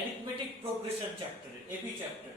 arithmetic progression chapter, AP chapter.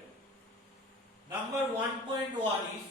Number 1.1 is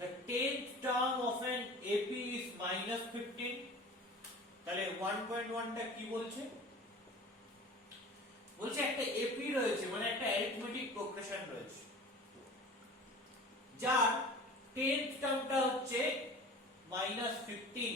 the 10th term of an AP is minus 15. তাহলে 1.1 টা কি বলছে? বলছে একটা AP রয়েছে, মানে একটা arithmetic progression রয়েছে, যার 10th টার্মটা হচ্ছে minus 15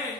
and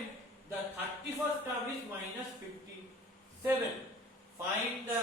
the 31st term is minus 57. Find the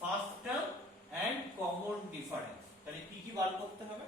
first term and common difference. তাহলে কি কি বার করতে হবে?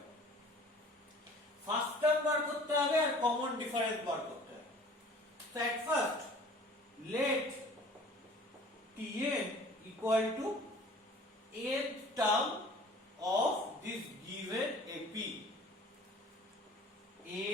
ফার্স্ট টার্ম বার করতে হবে আর কমন ডিফারেন্স বার করতে হবে। So at first let Tn equal to nth term of this given AP.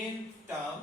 Nth term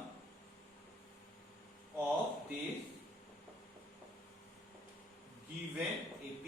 of this given AP.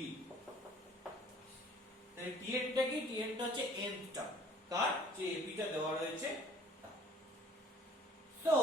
তাহলে Tn টা কি? Tn টা হচ্ছে nth টার্ম, কার যে AP টা দেওয়া রয়েছে। So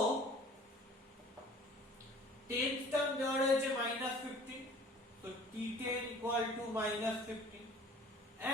10th term দেওয়া রয়েছে minus 15, so T10 equal to minus 15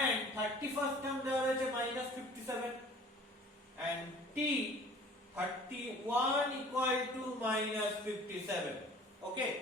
and 31st term দেওয়া রয়েছে minus 57 and T31 equal to minus 57. Okay,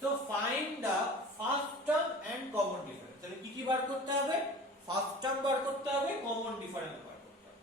so find the first term and common difference. তাহলে কি কি বার করতে হবে? ফার্স্ট টার্ম বার করতে হবে, কমন ডিফারেন্স বার করতে হবে।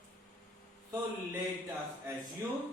So let us assume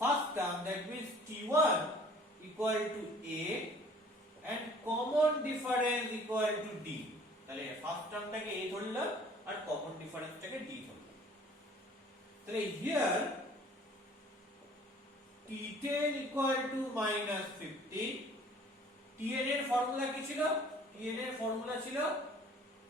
first term, that means T1 equal to A and common difference equal to D. তাহলে ফার্স্ট টার্মটাকে A ধরলাম আর কমন ডিফারেন্সটাকে D ধরলাম। তাহলে here T10 equal to minus 15. Tn এর formula কি ছিল? Tn এর ফর্মুলা ছিল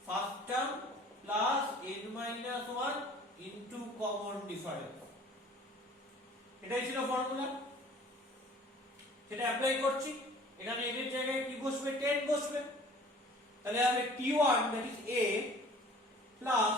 first term plus n minus 1 into common difference. এটাই ছিল ফর্মুলা, সেটা অ্যাপ্লাই করছি। এখানে n এর জায়গায় কি বসবে? 10 বসবে। তাহলে হবে T1 that is A plus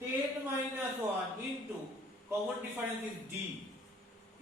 10 minus 1 into common difference is D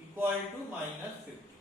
equal to minus 50.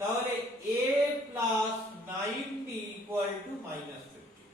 তাহলে A plus 9D equal to minus 50.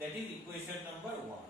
That is equation number 1.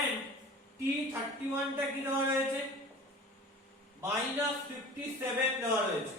And T31 টা কি দেওয়া রয়েছে? minus 57 দেওয়া রয়েছে।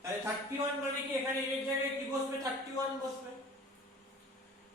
তাহলে 31 মানে কি? এখানে এর জায়গায় কি বসবে? 31 বসবে।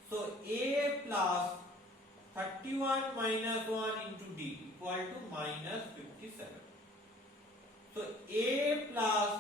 So A plus 31 minus 1 into D equal to minus 57. So A plus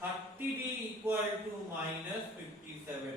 30D equal to minus 57.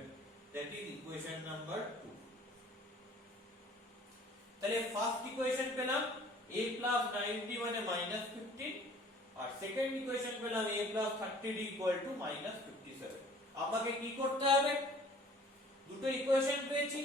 That is equation number 2. তাহলে ফার্স্ট ইকুয়েশন পেলাম a plus 9d মানে minus 15 আর সেকেন্ড ইকুয়েশন পেলাম a plus 30d equal to minus 57। আমাকে কি করতে হবে? দুটো equation পেয়েছি,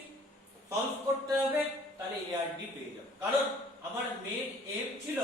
সলভ করতে হবে, তাহলে a আর d পেয়ে যাব। কারণ আমার মেইন এম ছিল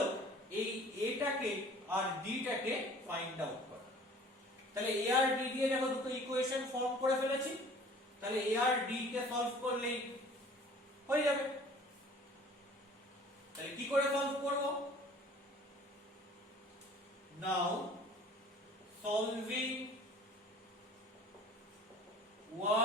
এই a টাকে আর d টাকে ফাইন্ড আউট করা। তাহলে a আর d দিয়ে দেখো দুটো ইকুয়েশন ফর্ম করে ফেলেছি, তাহলে a আর d কে সলভ করলেই হয়ে যাবে। তাহলে কি করে সলভ করব? নাও সলভিং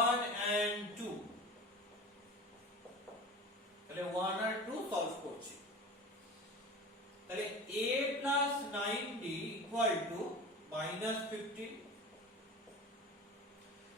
1 and 2, তাহলে 1 আর 2 সলভ করছি। তাহলে a plus 9d equal to minus 15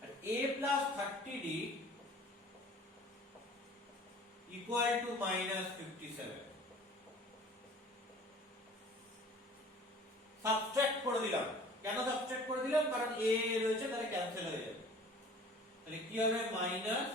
and a plus 30d equal to minus 57। Subtract করে দিলাম। কেন সাবট্রাক্ট করে দিলাম? কারণ a রয়েছে, তাহলে ক্যান্সেল হয়ে যাবে। তাহলে কি হবে? মাইনাস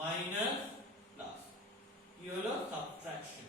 মাইনাস প্লাস, কি হলো? সাবট্রাকশন।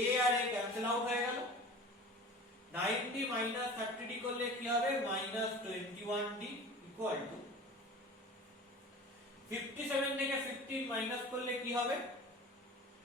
a আর a ক্যান্সেল আউট হয়ে গেল। 9d minus 30d করলে কি হবে? minus 21d equal to 57 থেকে 15 মাইনাস করলে কি হবে?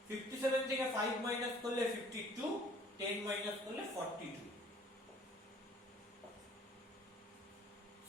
57 থেকে 5 মাইনাস করলে 52, 10 মাইনাস করলে 42।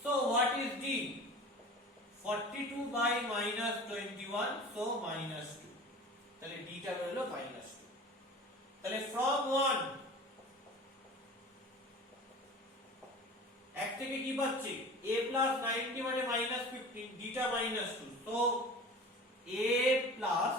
So what is D? 42 by minus 21, so minus 2. তাহলে d টা বেরোলো -2। তাহলে from 1 এক থেকে কি পাচ্ছি a plus 90 মানে -15, d টা -2, so a plus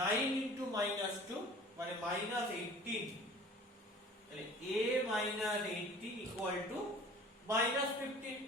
9 into -2 মানে -18, তাহলে a -18 equal to -15,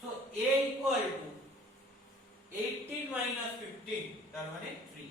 so a equal to 18 minus 15 তার মানে 3।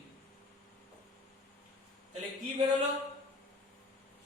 তাহলে কি বেরোলো,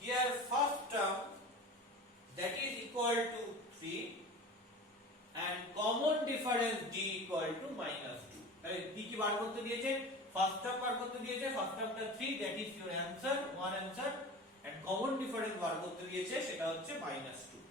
here first term that is equal to 3 and common difference d equal to -2। তাহলে d কি বার করতে দিয়েছে, ফার্স্ট টার্ম বার করতে দিয়েছে, first টার্মটা 3, that is your answer, one answer, and common difference বার করতে দিয়েছে সেটা হচ্ছে -2।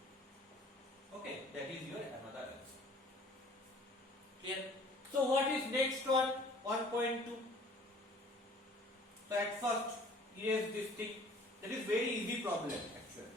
okay, that is your another answer, clear? So what is next one, 1.2? so at first erase this thing, that is very easy problem actually।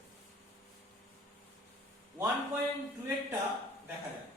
1.2 এরটা দেখা যাক,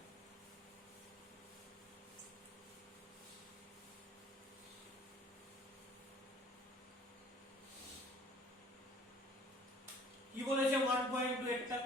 কি বলেছে 1.2 এরটা,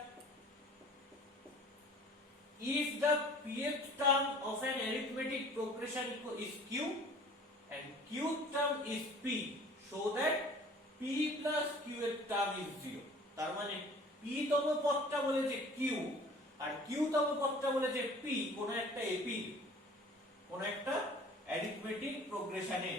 if the pth term of an arithmetic progression is q and qth term is p, show that p plus qth term is 0। তার মানে p তম পদটা বলেছে q আর q তম পদটা বলেছে p, কোন একটা ap, কোন একটা arithmetic progression-এ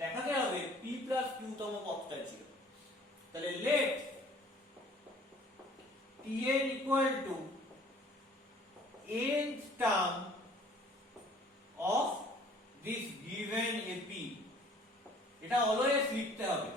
দেখাতে হবে p plus q তম পদটা 0। তাহলে let tn equal to nth term of this given ap, এটা অলওয়েজ লিখতে হবে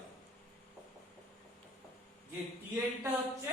যে tn টা হচ্ছে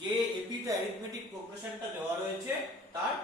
যে ap টা অ্যারিথমেটিক প্রোগ্রেশনটা দেওয়া রয়েছে তার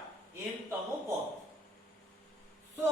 n তম পদ। so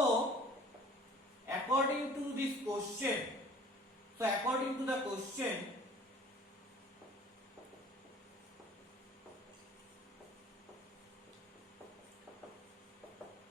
according to the question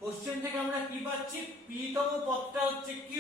question থেকে আমরা কি পাচ্ছি, p তম পদটা হচ্ছে q,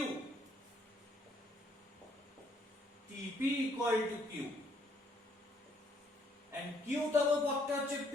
tp equal to q, and q তম পদটা হচ্ছে p,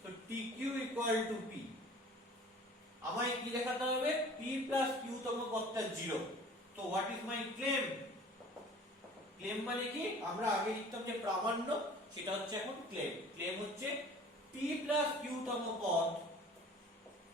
so tq equal to p। আমায় কি দেখাতে হবে, p plus q তম পদটা 0। so what is my claim, মানে কি, আমরা আগে লিখতাম যে প্রামাণ্য, সেটা হচ্ছে এখন claim হচ্ছে p plus q তম পদ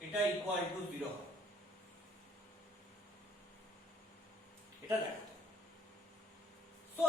এটা ইকুয়াল টু 0 হয়, এটা দেখো। সো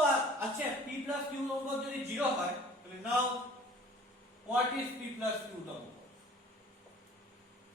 আচ্ছা p plus q তম পদ যদি 0 হয় তাহলে now what is p plus q তম পদ,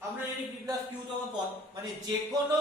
আমরা জানি p plus q তম পদ মানে যে কোনো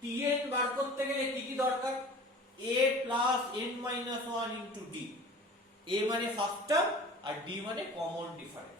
tn বার করতে গেলে কি কি দরকার, a plus n minus 1 into d, a মানে ফার্স্ট টার্ম আর d মানে কমন ডিফারেন্স।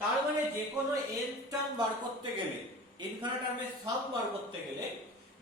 তার মানে যে কোনো n টার্ম বার করতে গেলে, n খানা টার্মের সাম বার করতে গেলে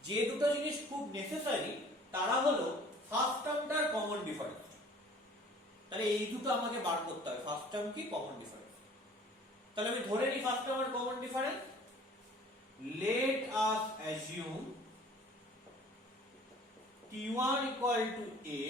যে দুটো জিনিস খুব নেসেসারি তারা হলো ফার্স্ট টার্মটা আর কমন ডিফারেন্স। তাহলে এই দুটো আমাকে বার করতে হবে, ফার্স্ট টার্ম কি কমন ডিফারেন্স। তাহলে আমি ধরে নিই ফার্স্ট টার্ম আর common difference, let us assume t1 equal to a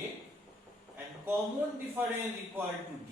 and common difference equal to d।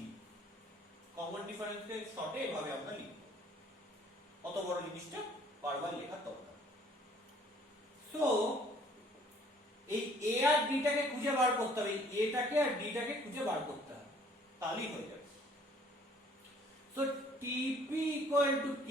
Common ডিফারেন্সকে শর্টে এভাবে আমরা লিখব, অত বড় জিনিসটা বারবার লেখার দরকার। সো এই a আর d টাকে খুঁজে বার করতে হবে, a টাকে আর d টাকে খুঁজে বার করতে হবে, তাহলেই হয়ে যাবে। So tp equal to q,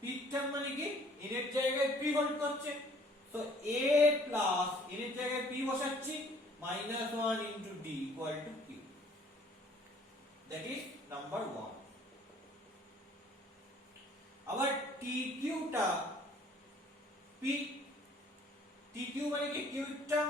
p term মানে কি, n এর জায়গায় p হোল্ড করছে, সো a প্লাস n এর জায়গায় p বসাচ্ছি -1 into d equal to q, that is number 1। আবার tq টা p, tq মানে কি q টা,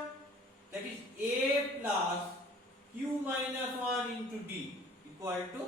that is a plus q minus 1 into d equal to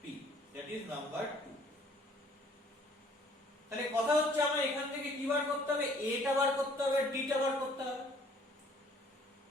p, that is number 2। তাহলে কথা হচ্ছে আমার এখান থেকে কি বার করতে হবে, a টা বার করতে হবে, d টা বার করতে হবে।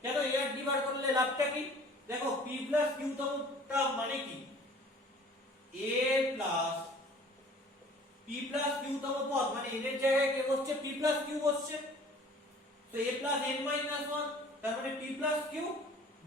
কেন a আর d বার করলে লাভটা কি, দেখো p plus q তমটা মানে কি, a plus p p plus q তম পদ মানে n এর জায়গায় কে বসছে p প্লাস q বসছে, তো a প্লাস n মাইনাস 1 তার মানে p plus q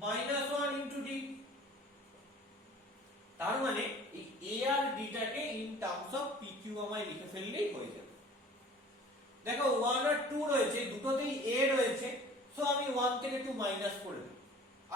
minus 1 into d। তার মানে এই a আর d টাকে ইন টার্মস অফ pq আমায় লিখে ফেললেই হয়ে যাবে। দেখো 1 আর 2 রয়েছে, দুটোতেই a রয়েছে, সো আমি 1 থেকে 2 মাইনাস করে দেব।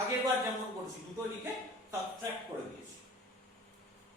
আগের বার যেমন করেছি দুটো লিখে সাবট্রাক্ট করে দিয়েছি।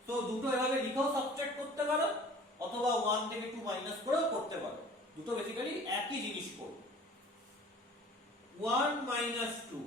তো দুটো এভাবে লিখেও সাবট্রাক্ট করতে পারো অথবা 1 থেকে 2 মাইনাস করেও করতে পারো, দুটো বেসিক্যালি একই জিনিস করবে। 1 মাইনাস 2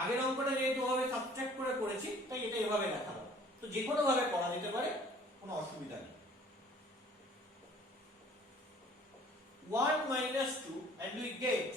আগের অঙ্কটা যেহেতু ভাবে সাবট্রাক্ট করে করেছি তাই এটা এভাবে লেখা হবে, তো যে কোনো ভাবে করা যেতে পারে, কোনো অসুবিধা নেই। 1 minus 2 and we get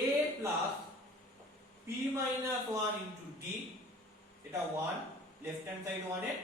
a plus p minus 1 into d, এটা 1 লেফট হ্যান্ড সাইড 1 এর,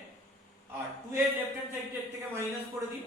আর 2 এর লেফট হ্যান্ড সাইড থেকে মাইনাস করে দিই,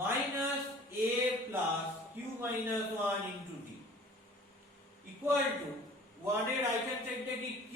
minus a plus q minus 1 into d equal to 1 এর রাইট হ্যান্ড সাইড থেকে q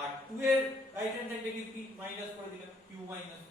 আর 2 এর রাইট হ্যান্ড সাইড থেকে p মাইনাস করে দিলাম q মাইনাস।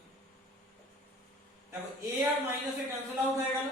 দেখো a আর মাইনাস এ ক্যান্সেল আউট হয়ে গেল,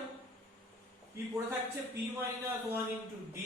p পড়ে থাকছে p minus 1 into d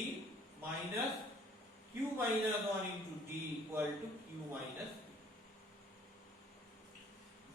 minus q minus 1 into d equal to q minus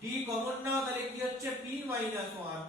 d common নাও, তাহলে কি হচ্ছে p minus 1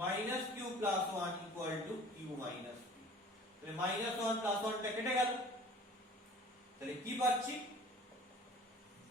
minus q plus 1 equal to q minus p, তাহলে minus 1 plus 1 টা কেটে গেল, তাহলে কি পাচ্ছি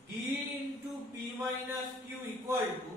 d into p minus q equal to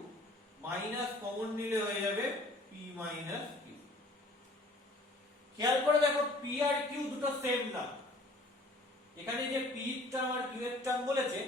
minus common নিলে হয়ে যাবে p minus q। খেয়াল করে দেখো p আর q দুটো সেম না, এখানে যে p এর টার্ম আর q এর টার্ম বলেছে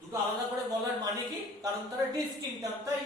দুটো আলাদা করে বলার মানে কি, কারণ তারা ডিসটিংক্ট টার্ম, তাই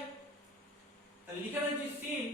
তাহলে লিখে রাখছি since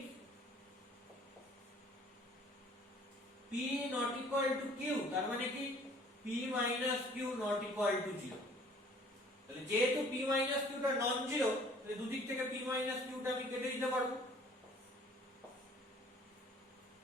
p not equal to q, তার মানে কি p minus q not equal to 0, তাহলে যেহেতু p minus q টা নন জিরো তাহলে দুদিক থেকে p minus q টা আমি কেটে দিতে পারবো,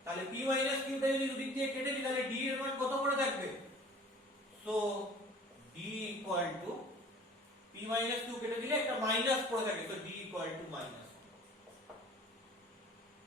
তাহলে p minus q টা যদি দুদিক দিয়ে কেটে দিই তাহলে d এর মান কত করে থাকবে, so d equal to p minus q কেটে দিলে একটা মাইনাস পড়ে থাকে, তো d equal to মাইনাস,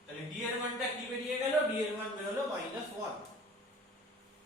তাহলে d এর মানটা কি বেরিয়ে গেল, d এর মান বের হলো -1।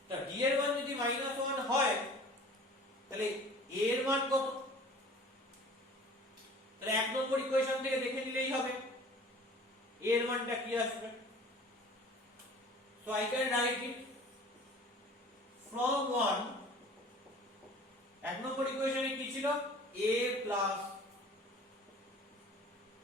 তা d এর মান যদি -1 হয় তাহলে a এর মান কত, তাহলে এক নম্বর ইকুয়েশন থেকে দেখে নিলেই হবে a এর মানটা কি আসবে, so I can write it from 1, এক নম্বর ইকুয়েশনে কি ছিল a plus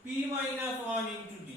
p minus 1 into d,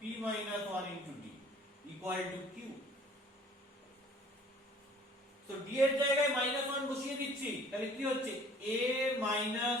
p minus 1 into d equal to q, so d এর জায়গায় -1 বসিয়ে দিচ্ছি, তাহলে কি হচ্ছে a minus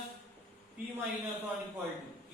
p minus 1 equal to q,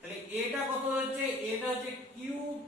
তাহলে a টা কত হচ্ছে, a টা হচ্ছে q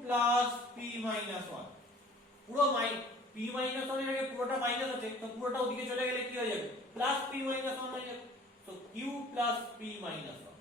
plus p minus 1, পুরো p minus 1 এর আগে পুরোটা মাইনাস আছে, তো পুরোটা ওদিকে চলে গেলে কি হয়ে যাবে প্লাস p minus 1 হয়ে যাবে, তো q plus p minus 1,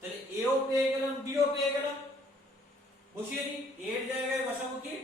তাহলে a ও পেয়ে গেলাম d ও পেয়ে গেলাম, বসিয়ে দিই a এর জায়গায় বসাবো কি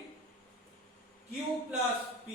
q plus p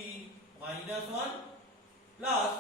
minus 1 plus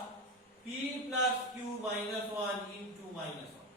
p plus q minus 1 into minus 1,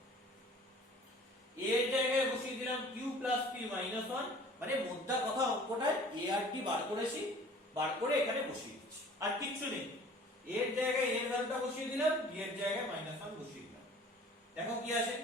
a এর জায়গায় বসিয়ে দিলাম q plus p minus 1, মানে মোদ্দা কথা অঙ্কটায় a আর t বার করেছি, বার করে এখানে বসিয়ে দিচ্ছি, আর কিচ্ছু নেই, a এর জায়গায় a এর ভ্যালুটা বসিয়ে দিলাম, b এর জায়গায় -1 বসিয়ে দিলাম, দেখো কি আসে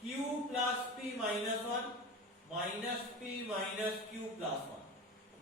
q plus p minus 1 minus p minus q plus 1,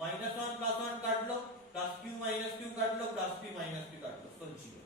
-1 plus 1 কাটলো, plus q minus q কাটলো, plus p minus p কাটলো, তো 0,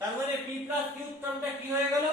তার মানে p plus q টার্মটা কি হয়ে গেল,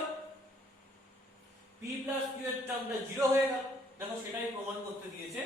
p plus q এর টার্মটা 0 হয়ে গেল, দেখো সেটাই প্রমাণ করতে দিয়েছে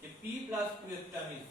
যে p plus q এর টার্ম ইজ